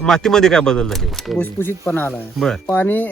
मातीमध्ये काय बदल झाले? भुसभुशीतपणा आला. बर. पाणी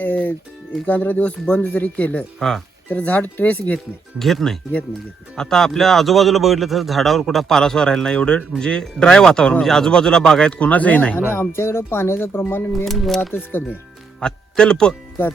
एखादा दिवस बंद जरी केलं हा, तर झाड ट्रेस घेत नाही. घेत नाही. घेत नाही. आता आपल्या आजूबाजूला बघितलं तर झाडावर कुठं पालासवा राहिला नाही, एवढं म्हणजे ड्राय वातावरण, म्हणजे आजूबाजूला बागायत कोणाचंही आणि नाही. आमच्याकडे पाण्याचं प्रमाण मेन मुळातच कमी आहे. अत्यल्प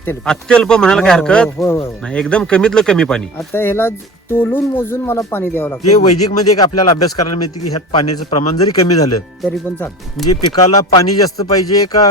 तेल. अत्यल्प म्हणायला काय हरकत हो. नाही, एकदम कमीतलं कमी पाणी. आता ह्याला तोलून मोजून मला पाणी द्यावं ते लागतं. वैदिक मध्ये एक आपल्याला अभ्यास करायला मिळते की ह्यात पाण्याचं प्रमाण जरी कमी झालं तरी पण चालतं. म्हणजे पिकाला पाणी जास्त पाहिजे का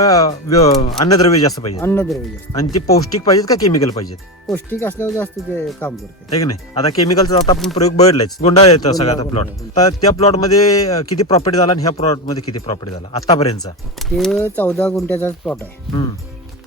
अन्नद्रव्य जास्त पाहिजे, अन्नद्रव्य आणि ते पौष्टिक पाहिजेत का केमिकल पाहिजेत, पौष्टिक असल्यावर जास्त ते काम करते. आहे की नाही? आता केमिकलचा आता आपण प्रयोग बघितलाच, गोंडा येतो सगळ्याचा प्लॉट. तर त्या प्लॉट मध्ये किती प्रॉफिट झाला आणि ह्या प्लॉट मध्ये किती प्रॉफिट झाला आतापर्यंतचा? ते 14 गुंठ्याचा प्लॉट आहे. हम्म,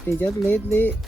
त्याच्यात लय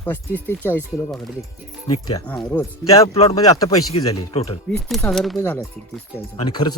35 ते 40 किलो काकडी निघते. निघत्या. हा, रोज. त्या प्लॉट मध्ये आता पैसे किती झाले टोटल? 20-30 हजार रुपये झाले असतील. 30-40 आणि खर्च?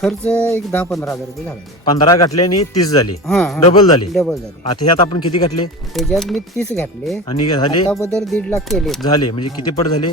खर्च एक 10-15 हजार रुपये झाला. 15 घातले आणि 30 झाले, हा, डबल झाले. डबल झाले. आता ह्यात आपण किती घातले त्याच्यात मी 30 घातले आणि झाले? आता बदल 1.5 लाख केले. झाले म्हणजे किती पट झाले?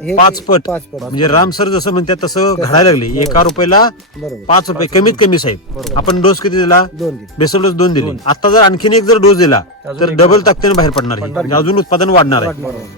हे 5 पट. 5 पट म्हणजे राम सर जसं म्हणतात तसं घडायला लागले. एका रुपयाला बरोबर. 5 रुपये कमीत कमी साहेब. आपण डोस किती दिला? 2 दिले. बेसल डोस 2 दिले. आता जर आणखीन एक जर डोस दिला तर डबल ताकदीने बाहेर पडणार आहे, म्हणजे अजून उत्पादन वाढणार आहे.